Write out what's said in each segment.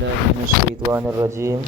بالله من الشيطان الرجيم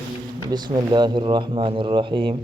بسم الله الرحمن الرحيم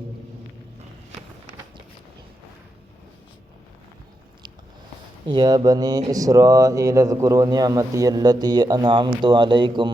يا بني إسرائيل اذكروا نعمتي التي أنعمت عليكم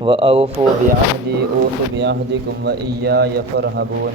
وأوفوا بعهدي أوف بعهدكم وإياي فارهبون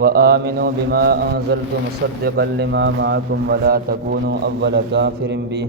وآمنوا بما أنزلت مصدقا لما معكم ولا تكونوا أول كافر به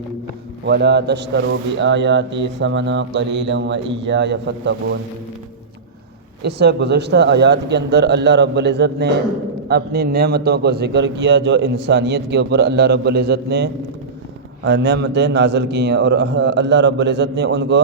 ولا تشتروا بآياتي ثمنا قليلا وإياي فاتقون۔ اس سے گزشتہ آیات کے اندر اللہ رب العزت نے اپنی نعمتوں کو ذکر کیا جو انسانیت کے اوپر اللہ رب العزت نے نعمتیں نازل کی ہیں، اور اللہ رب العزت نے ان کو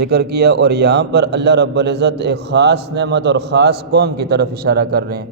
ذکر کیا، اور یہاں پر اللہ رب العزت ایک خاص نعمت اور خاص قوم کی طرف اشارہ کر رہے ہیں،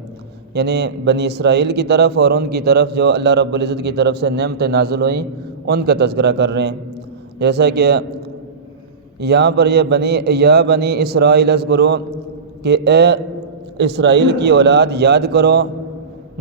یعنی بنی اسرائیل کی طرف، اور ان کی طرف جو اللہ رب العزت کی طرف سے نعمتیں نازل ہوئیں ان کا تذکرہ کر رہے ہیں۔ جیسا کہ یہاں پر یا بنی اسرائیل اذکروا، کہ اے اسرائیل کی اولاد یاد کرو،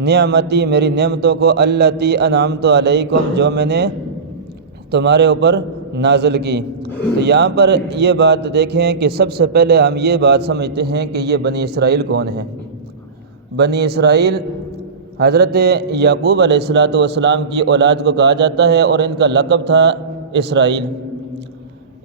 نعمتی میری نعمتوں کو، التی انعمت علیکم جو میں نے تمہارے اوپر نازل کی۔ تو یہاں پر یہ بات دیکھیں کہ سب سے پہلے ہم یہ بات سمجھتے ہیں کہ یہ بنی اسرائیل کون ہیں۔ بنی اسرائیل حضرت یعقوب علیہ السلام کی اولاد کو کہا جاتا ہے، اور ان کا لقب تھا اسرائیل۔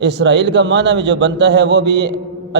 اسرائیل کا معنی بھی جو بنتا ہے وہ بھی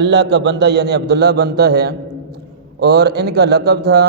اللہ کا بندہ یعنی عبداللہ بنتا ہے، اور ان کا لقب تھا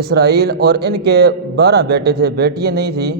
اسرائیل، اور ان کے 12 بیٹے تھے، بیٹیاں نہیں تھیں،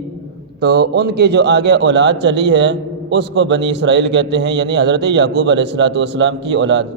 تو ان کی جو آگے اولاد چلی ہے اس کو بنی اسرائیل کہتے ہیں، یعنی حضرت یعقوب علیہ السلام کی اولاد۔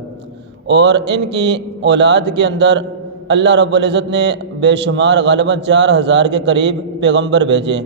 اور ان کی اولاد کے اندر اللہ رب العزت نے بے شمار غالباً 4000 کے قریب پیغمبر بھیجے،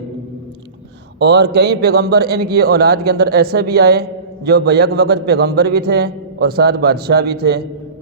اور کئی پیغمبر ان کی اولاد کے اندر ایسے بھی آئے جو بیک وقت پیغمبر بھی تھے اور ساتھ بادشاہ بھی تھے،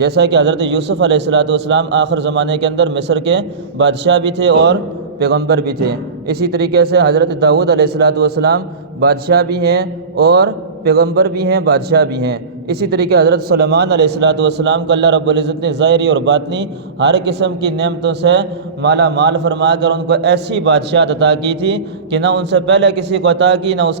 جیسا کہ حضرت یوسف علیہ السلام آخر زمانے کے اندر مصر کے بادشاہ بھی تھے اور پیغمبر بھی تھے۔ اسی طریقے سے حضرت داؤد علیہ السلام بادشاہ بھی ہیں اور پیغمبر بھی ہیں، بادشاہ بھی ہیں۔ اسی طریقے حضرت سلیمان علیہ السلام کو اللہ رب العزت نے ظاہری اور باطنی ہر قسم کی نعمتوں سے مالا مال فرما کر ان کو ایسی بادشاہت عطا کی تھی کہ نہ ان سے پہلے کسی کو عطا کی، نہ اس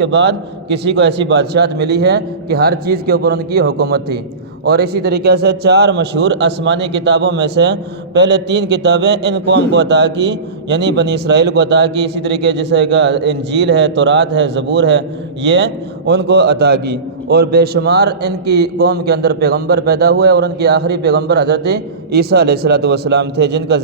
کے بعد کسی کو ایسی بادشاہت ملی ہے کہ ہر چیز کے اوپر ان کی حکومت تھی۔ اور اسی طریقے سے 4 مشہور آسمانی کتابوں میں سے پہلے 3 کتابیں ان قوم کو عطا کی، یعنی بنی اسرائیل کو عطا کی۔ اسی طریقے جیسے کہ انجیل ہے، تورات ہے، زبور ہے، یہ ان کو عطا کی، اور بے شمار ان کی قوم کے اندر پیغمبر پیدا ہوئے، اور ان کی آخری پیغمبر حضرت عیسیٰ علیہ السلام تھے، جن کا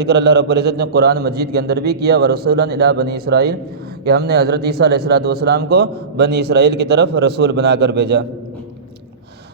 ذکر اللہ رب العزت نے قرآن مجید کے اندر بھی کیا، ورسولا الی بنی اسرائیل، کہ ہم نے حضرت عیسیٰ علیہ السلام کو بنی اسرائیل کی طرف رسول بنا کر بھیجا۔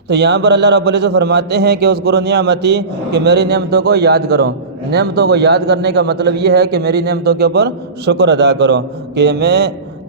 تو یہاں پر اللہ رب العزت فرماتے ہیں کہ اذکروا نعمتی، کہ میری نعمتوں کو یاد کرو۔ نعمتوں کو یاد کرنے کا مطلب یہ ہے کہ میری نعمتوں کے اوپر شکر ادا کرو، کہ میں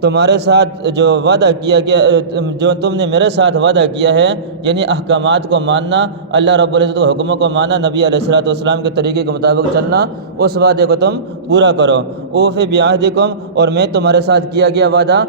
تمہارے ساتھ جو وعدہ کیا گیا، جو تم نے میرے ساتھ وعدہ کیا ہے، یعنی احکامات کو ماننا، اللہ رب العزت کے حکموں کو ماننا، نبی علیہ السلام کے طریقے کے مطابق چلنا، اس وعدے کو تم پورا کرو۔ اوفی بعہدکم، اور میں تمہارے ساتھ کیا گیا وعدہ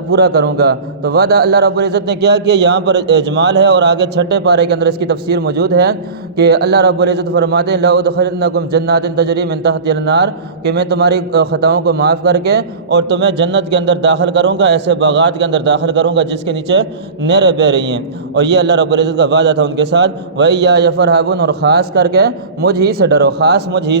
پورا کروں گا۔ تو وعدہ اللہ رب العزت نے کیا کہ یہاں پر اجمال ہے، اور آگے 6 پارے کے اندر اس کی تفسیر موجود ہے کہ اللہ رب العزت فرماتے ہیں لَأُدْخِلَنَّكُمْ جَنَّاتٍ تَجْرِي مِن تَحْتِهَا الْأَنْهَارُ، کہ میں تمہاری خطاؤں کو معاف کر کے اور تمہیں جنت کے اندر داخل کروں گا، ایسے باغات کے اندر داخل کروں گا جس کے نیچے نہریں بہہ رہی ہیں۔ اور یہ اللہ رب العزت کا وعدہ تھا ان کے ساتھ۔ وَإِيَّايَ فَارْهَبُونَ، اور خاص کر کے مجھ ہی سے ڈرو، خاص مجھ ہی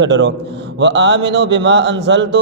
سے ڈرو۔ وَآمِنُوا بِمَا أَنزَلْتُ،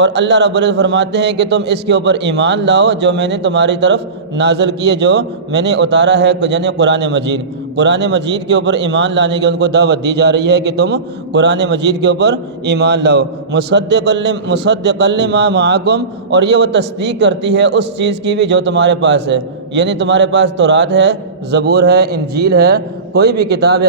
اور اللہ رب العزت فرماتے ہیں کہ تم اس کے اوپر ایمان لاؤ جو میں نے تمہاری طرف نازل کیے، جو میں نے اتارا ہے، یعنی قرآن مجید۔ قرآن مجید کے اوپر ایمان لانے کی ان کو دعوت دی جا رہی ہے کہ تم قرآن مجید کے اوپر ایمان لاؤ۔ مصدقا لما معکم، اور یہ وہ تصدیق کرتی ہے اس چیز کی بھی جو تمہارے پاس ہے، یعنی تمہارے پاس تورات ہے، زبور ہے، انجیل ہے، کوئی بھی کتاب ہے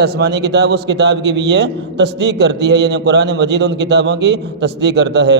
آسمانی کتاب، اس کتاب کی بھی یہ تصدیق کرتی ہے، یعنی قرآن مجید ان کتابوں کی تصدیق کرتا ہے۔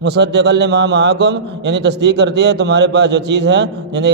مصدقا لما معکم، یعنی تصدیق کرتی ہے تمہارے پاس جو چیز ہے، یعنی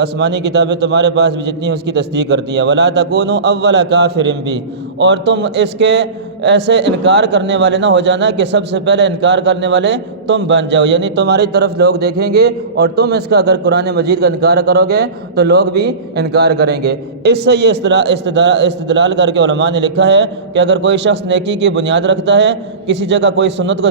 آسمانی کتابیں تمہارے پاس بھی جتنی ہیں اس کی تصدیق کرتی ہے۔ ولا تکونوا اول کافر بھی، اور تم اس کے ایسے انکار کرنے والے نہ ہو جانا کہ سب سے پہلے انکار کرنے والے تم بن جاؤ، یعنی تمہاری طرف لوگ دیکھیں گے اور تم اس کا اگر قرآن مجید کا انکار کرو گے تو لوگ بھی انکار کریں گے۔ اس سے یہ استدلال کر کے علماء نے لکھا ہے کہ اگر کوئی شخص نیکی کی بنیاد رکھتا ہے، کسی جگہ کوئی سنت کو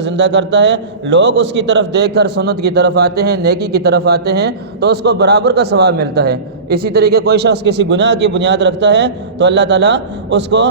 زندہ کرتا ہے، لوگ اس کی طرف دیکھ کر سنت کی طرف آتے ہیں، نیکی کی طرف آتے ہیں، تو اس کو برابر کا ثواب ملتا ہے۔ اسی طریقے کوئی شخص کسی گناہ کی بنیاد رکھتا ہے تو اللہ تعالیٰ اس کو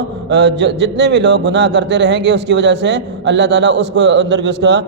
جتنے بھی لوگ گناہ کرتے رہیں گے اس کی وجہ سے اللہ تعالیٰ اس کو اندر بھی اس کا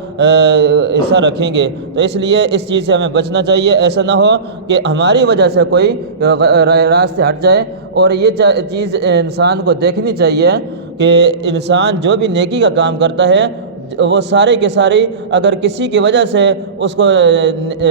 حصہ رکھیں گے۔ تو اس لیے اس چیز سے ہمیں بچنا چاہیے، ایسا نہ ہو کہ ہماری وجہ سے کوئی راستے ہٹ جائے۔ اور یہ چیز انسان کو دیکھنی چاہیے کہ انسان جو بھی نیکی کا کام کرتا ہے وہ سارے کے سارے اگر کسی کی وجہ سے اس کو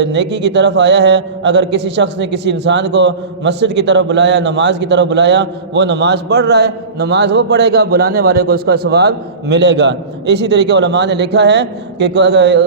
نیکی کی طرف آیا ہے، اگر کسی شخص نے کسی انسان کو مسجد کی طرف بلایا، نماز کی طرف بلایا، وہ نماز پڑھ رہا ہے، نماز وہ پڑھے گا، بلانے والے کو اس کا ثواب ملے گا۔ اسی طریقے علماء نے لکھا ہے کہ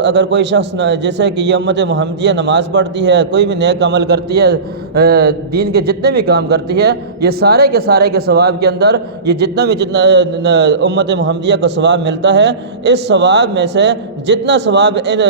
اگر کوئی شخص جیسے کہ یہ امت محمدیہ نماز پڑھتی ہے، کوئی بھی نیک عمل کرتی ہے، دین کے جتنے بھی کام کرتی ہے، یہ سارے کے ثواب کے اندر یہ جتنا امت محمدیہ کو ثواب ملتا ہے، اس ثواب میں سے جتنا ثواب ان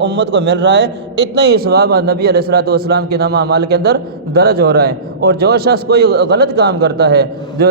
امت کو مل رہا ہے اتنا ہی ثواب نبی علیہ الصلوۃ والسلام کے نامہ اعمال کے اندر درج ہو رہا ہے۔ اور جو شخص کوئی غلط کام کرتا ہے، جو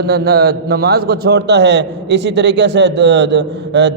نماز کو چھوڑتا ہے، اسی طریقے سے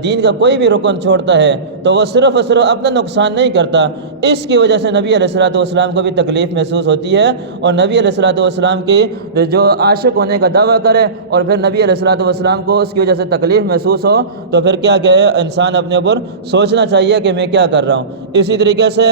دین کا کوئی بھی رکن چھوڑتا ہے، تو وہ صرف اور صرف اپنا نقصان نہیں کرتا، اس کی وجہ سے نبی علیہ الصلوۃ والسلام کو بھی تکلیف محسوس ہوتی ہے۔ اور نبی علیہ الصلوۃ والسلام کی جو عاشق ہونے کا دعویٰ کرے اور پھر نبی علیہ الصلوۃ والسلام کو اس کی وجہ سے تکلیف محسوس ہو تو پھر کیا کہ انسان اپنے اوپر سوچنا چاہیے کہ میں کیا کر رہا ہوں۔ اسی طریقے سے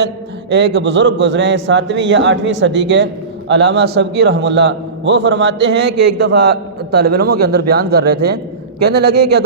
ایک بزرگ گزرے ہیں 7ویں یا 8ویں صدی کے، علامہ سبکی رحمہ اللہ، وہ فرماتے ہیں کہ ایک دفعہ طالب علموں کے اندر بیان کر رہے تھے، کہنے لگے کہ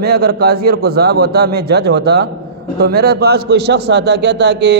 میں اگر قاضی اور قضاب ہوتا، میں جج ہوتا، تو میرے پاس کوئی شخص آتا، کہتا کہ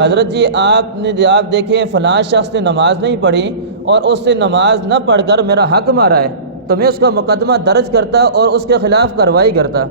حضرت جی آپ دیکھیں فلاں شخص نے نماز نہیں پڑھی اور اس نے نماز نہ پڑھ کر میرا حق مارا ہے، تو میں اس کا مقدمہ درج کرتا اور اس کے خلاف کارروائی کرتا۔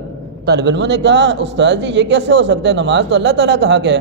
طالب علموں نے کہا استاد جی یہ کیسے ہو سکتا ہے، نماز تو اللہ تعالیٰ کا حق ہے،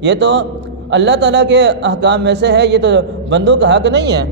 یہ تو اللہ تعالیٰ کے احکام میں سے ہے، یہ تو بندوں کا حق نہیں ہے۔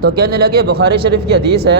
تو کہنے لگے بخاری شریف کی حدیث ہے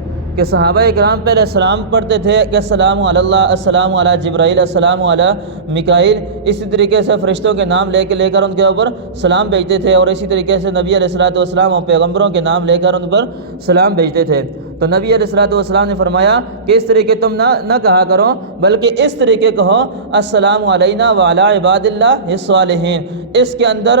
کہ صحابہ اکرام پہلے سلام پڑھتے تھے کہ السلام علی اللہ، السلام علی جبرائیل، السلام علی میکائیل، اسی طریقے سے فرشتوں کے نام لے کر ان کے اوپر سلام بھیجتے تھے، اور اسی طریقے سے نبی علیہ الصلوۃ والسلام اور پیغمبروں کے نام لے کر ان پر سلام بھیجتے تھے۔ تو نبی علیہ الصلوۃ والسلام نے فرمایا کہ اس طریقے تم نہ کہا کرو، بلکہ اس طریقے کہو السلام علینا وعلی عباد اللہ الصالحین۔ اس کے اندر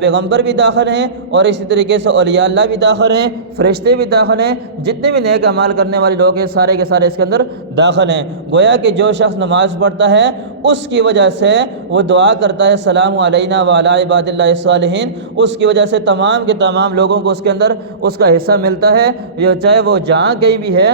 پیغمبر بھی داخل ہیں اور اسی طریقے سے اولیاء اللہ بھی داخل ہیں، فرشتے بھی داخل ہیں، جتنے بھی نیک اعمال کرنے والے لوگ ہیں سارے کے سارے اس کے اندر داخل ہیں۔ گویا کہ جو شخص نماز پڑھتا ہے اس کی وجہ سے وہ دعا کرتا ہے السلام علینا وعلی عباد اللہ الصالحین، اس کی وجہ سے تمام کے تمام لوگوں کو اس کے اندر اس کا حصہ ملتا ہے، چاہے وہ جہاں کہیں بھی ہے،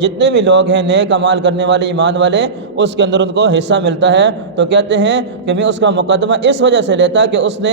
جتنے بھی لوگ ہیں نیک اعمال کرنے والے ایمان والے اس کے اندر ان کو حصہ ملتا ہے۔ تو کہتے ہیں کہ میں اس کا مقدمہ اس وجہ سے لیتا کہ اس نے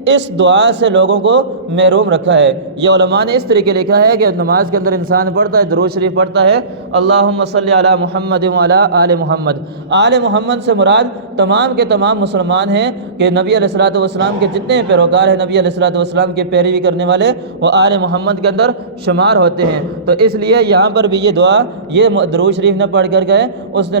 اس دعا سے لوگوں کو محروم رکھا ہے۔ یہ علماء نے اس طریقے لکھا ہے کہ نماز کے اندر انسان پڑھتا ہے، درود شریف پڑھتا ہے اللہم صلی علی محمد وعلی آل محمد۔ آل محمد سے مراد تمام کے تمام مسلمان ہیں کہ نبی علیہ الصلوۃ والسلام کے جتنے پیروکار ہیں، نبی علیہ الصلوۃ والسلام کی پیروی کرنے والے، وہ آل محمد کے اندر شمار ہوتے ہیں۔ تو اس لیے یہاں پر بھی یہ دعا، یہ درود شریف نہ پڑھ کر گئے، اس نے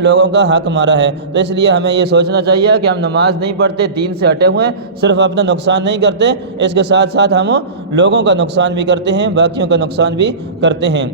لوگوں کا حق مارا ہے۔ تو اس لیے ہمیں یہ سوچنا چاہیے کہ ہم نماز نہیں پڑھتے، دین سے ہٹے ہوئے، صرف اپنا نقصان نہیں کرتے، اس کے ساتھ ساتھ ہم لوگوں کا نقصان بھی کرتے ہیں، باقیوں کا نقصان بھی کرتے ہیں۔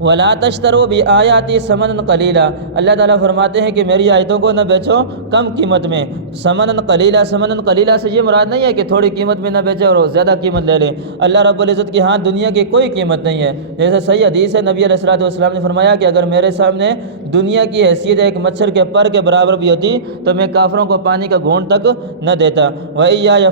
وَلَا تَشْتَرُوا بِآيَاتِي ثَمَنًا قَلِيلًا، اللہ تعالیٰ فرماتے ہیں کہ میری آیتوں کو نہ بیچو کم قیمت میں۔ ثمنًا قلیلا، ثمنًا قلیلا سے یہ مراد نہیں ہے کہ تھوڑی قیمت میں نہ بیچے اور زیادہ قیمت لے لیں۔ اللہ رب العزت کے ہاں دنیا کی کوئی قیمت نہیں ہے۔ جیسے صحیح حدیث ہے، نبی علیہ الصلوۃ والسلام نے فرمایا کہ اگر میرے سامنے دنیا کی حیثیت ایک مچھر کے پر کے برابر بھی ہوتی تو میں کافروں کو پانی کا گھونٹ تک نہ دیتا۔ وَإِيَّايَ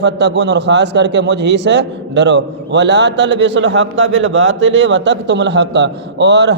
فَاتَّقُونِ، اور خاص کر کے مجھ ہی سے ڈرو۔ وَلَا تَلْبِسُوا الْحَقَّ بِالْبَاطِلِ وَتَكْتُمُوا الْحَقَّ، اور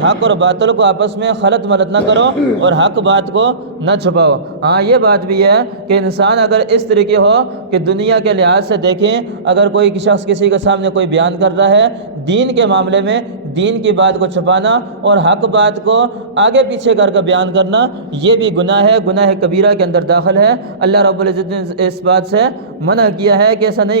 حق اور باطل کو آپس میں خلط ملط نہ کرو اور حق بات کو نہ چھپاؤ۔ ہاں یہ بات بھی ہے کہ انسان اگر اس طریقے ہو کہ دنیا کے لحاظ سے دیکھیں، اگر کوئی شخص کسی کے سامنے کوئی بیان کر رہا ہے دین کے معاملے میں، دین کی بات کو چھپانا اور حق بات کو آگے پیچھے کر کے بیان کرنا، یہ بھی گناہ ہے، گناہ کبیرہ کے اندر داخل ہے۔ اللہ رب العزت نے اس بات سے منع کیا ہے کہ ایسا نہیں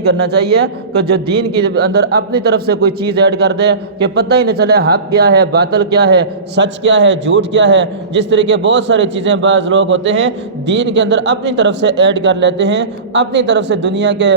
کرنا چاہیے کہ جو دین کے اندر اپنی طرف سے کوئی چیز ایڈ کر دے کہ پتہ ہی نہ چلے حق کیا ہے، باطل کیا ہے، سچ کیا ہے، جھوٹ کیا ہے۔ جس طریقے بہت ساری چیزیں بعض لوگ ہوتے ہیں دین کے اندر اپنی طرف سے ایڈ کر لیتے ہیں، اپنی طرف سے دنیا کے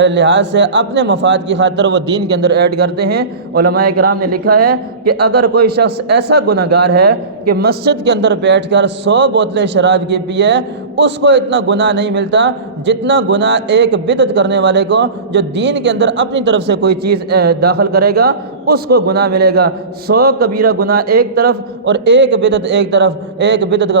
لحاظ سے اپنے مفاد کی خاطر وہ دین کے اندر ایڈ کرتے ہیں۔ علماء کرام نے لکھا ہے کہ اگر کوئی شخص ایسا گنہگار ہے کہ مسجد کے اندر بیٹھ کر 100 بوتلیں شراب کی پیے، اس کو اتنا گناہ نہیں ملتا جتنا گناہ ایک بدعت کرنے والے کو، جو دین کے اندر اپنی طرف سے کوئی چیز داخل کرے گا اس کو گناہ ملے گا۔ 100 کبیرہ گناہ ایک طرف اور ایک بدعت ایک طرف، ایک بدعت کا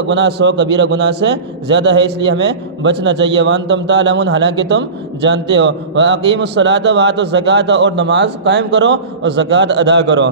گناہ 100 کبیرہ گناہ سے زیادہ ہے، اس لیے ہمیں بچنا چاہیے۔ وانتم تعلمون، حالانکہ تم جانتے ہو۔ واقیموا الصلاۃ وآتوا الزکوٰۃ، اور نماز قائم کرو اور زکوٰۃ ادا کرو۔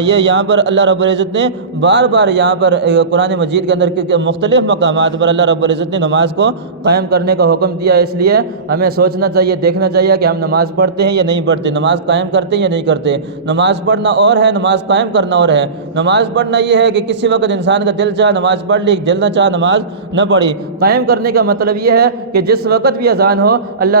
یہ یہاں پر اللہ رب العزت نے بار بار یہاں پر قرآن مجید کے اندر مختلف مقامات پر اللہ رب العزت نے نماز کو قائم کرنے کا حکم دیا، اس لیے ہمیں سوچنا چاہیے، دیکھنا چاہیے کہ ہم نماز پڑھتے ہیں یا نہیں پڑھتے، نماز قائم کرتے ہیں یا نہیں کرتے۔ نماز پڑھنا اور ہے، نماز قائم کرنا اور ہے۔ نماز پڑھنا یہ ہے کہ کسی وقت انسان کا دل چاہے نماز پڑھ لی، دل نہ چاہے نماز نہ پڑھی۔ قائم کرنے کا مطلب یہ ہے کہ جس وقت بھی اذان ہو، اللہ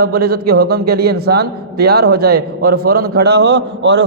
رب العزت کے حکم کے لیے انسان تیار ہو جائے اور فوراً کھڑا ہو اور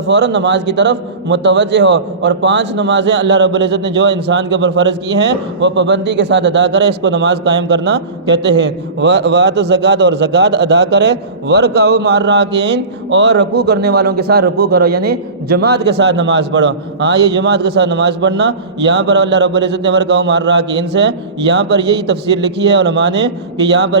فوراً نماز کی طرف متوجہ ہو، اور 5 نمازیں اللہ رب العزت نے جو انسان کے اوپر فرض کی ہیں وہ پابندی کے ساتھ ادا کرے، اس کو نماز قائم کرنا کہتے ہیں۔ وآتوا الزکوٰۃ، اور زکوٰۃ ادا کرے۔ وارکعوا مع الراکعین، اور رکوع کرنے والوں کے ساتھ رکوع کرو، یعنی جماعت کے ساتھ نماز پڑھو۔ یہ جماعت کے ساتھ نماز پڑھنا، یہاں پر اللہ رب العزت نے وارکعوا مع الراکعین سے یہاں پر یہی تفسیر لکھی ہے علماء نے کہ یہاں پر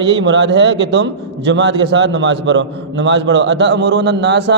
یہی مراد ہے کہ تم جماعت کے ساتھ نماز پڑھو۔ اتأمرون الناس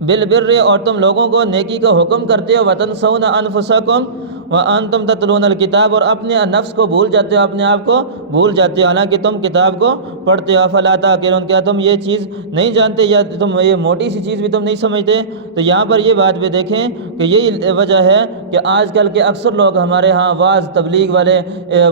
بالبر، اور تم لوگوں کو نیکی کا حکم کرتے ہو۔ وتنسون انفسکم وانتم تتلون الکتاب، اور اپنے نفس کو بھول جاتے ہو، اپنے آپ کو بھول جاتے ہو حالانکہ تم کتاب کو پڑھتے ہو۔ افلا تعقلون، کیا تم یہ چیز نہیں جانتے یا تم یہ موٹی سی چیز بھی تم نہیں سمجھتے؟ تو یہاں پر یہ بات بھی دیکھیں کہ یہی وجہ ہے کہ آج کل کے اکثر لوگ ہمارے ہاں واعظ تبلیغ والے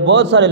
بہت سارے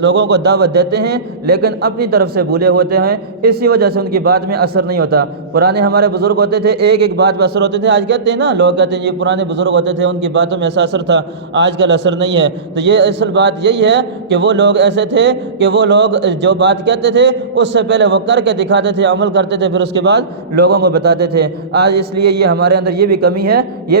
لوگوں کو دعوت دیتے ہیں لیکن اپنی طرف سے بھولے ہوتے ہیں، اسی وجہ سے ان کی بات میں اثر نہیں ہوتا۔ پرانے ہمارے بزرگ ہوتے تھے، ایک ایک بات پہ اثر ہوتے تھے۔ آج کہتے ہیں نا، لوگ کہتے ہیں یہ پرانے بزرگ ہوتے تھے ان کی باتوں میں ایسا اثر تھا، آج کل اثر نہیں ہے۔ تو یہ اصل بات یہی ہے کہ وہ لوگ ایسے تھے کہ وہ لوگ جو بات کہتے تھے اس سے پہلے وہ کر کے دکھاتے تھے، عمل کرتے تھے، پھر اس کے بعد لوگوں کو بتاتے تھے۔ آج اس لیے یہ ہمارے اندر یہ بھی کمی ہے، یہ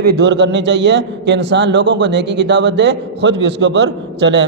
بھی دور کرنی چاہیے کہ انسان لوگوں کو نیکی کی دعوت دے، خود بھی اس کے اوپر چلے۔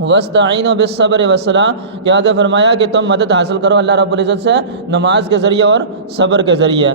وَاسْتَعِينُوا بِالصَّبْرِ وَالصَّلَاةِ، کہ آگے فرمایا کہ تم مدد حاصل کرو اللہ رب العزت سے نماز کے ذریعے اور صبر کے ذریعے۔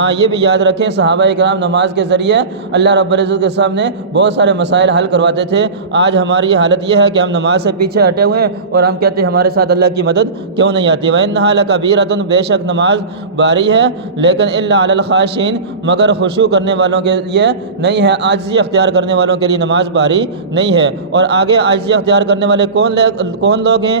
یہ بھی یاد رکھیں، صحابہ کرام نماز کے ذریعے اللہ رب العزت کے سامنے بہت سارے مسائل حل کرواتے تھے۔ آج ہماری حالت یہ ہے کہ ہم نماز سے پیچھے ہٹے ہوئے ہیں اور ہم کہتے ہیں ہمارے ساتھ اللہ کی مدد کیوں نہیں آتی۔ وَإِنَّهَا لَكَبِيرَةٌ، بے شک نماز باری ہے، لیکن إِلَّا عَلَى الْخَاشِعِينَ، مگر خشوع کرنے والوں کے لیے نہیں ہے، عاجزی اختیار کرنے والوں کے لیے نماز باری نہیں ہے۔ اور آگے عاجزی اختیار کرنے والے کون لوگ ہیں؟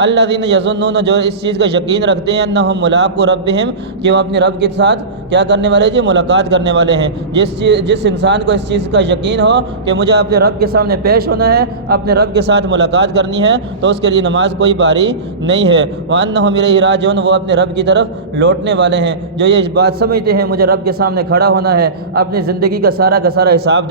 الذین یظنون، جو اس چیز کا یقین رکھتے ہیں، انہم ملاقو ربہم، کہ وہ اپنے رب کے ساتھ کیا کرنے والے جی؟ ملاقات کرنے والے ہیں۔ جس انسان کو اس چیز کا یقین ہو کہ مجھے اپنے رب کے سامنے پیش ہونا ہے، اپنے رب کے ساتھ ملاقات کرنی ہے، تو اس کے لیے نماز کوئی باری نہیں ہے۔ وانہم الیہ راجعون، وہ اپنے رب کی طرف لوٹنے والے ہیں۔ جو یہ بات سمجھتے ہیں مجھے رب کے سامنے کھڑا ہونا ہے، اپنی زندگی کا سارا حساب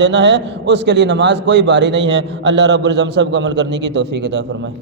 دینا ہے، اس کے لیے نماز کوئی باری نہیں ہے۔ اللہ رب العزت ہم سب کو عمل کرنے کی توفیق عطا فرمائے،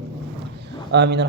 آمین۔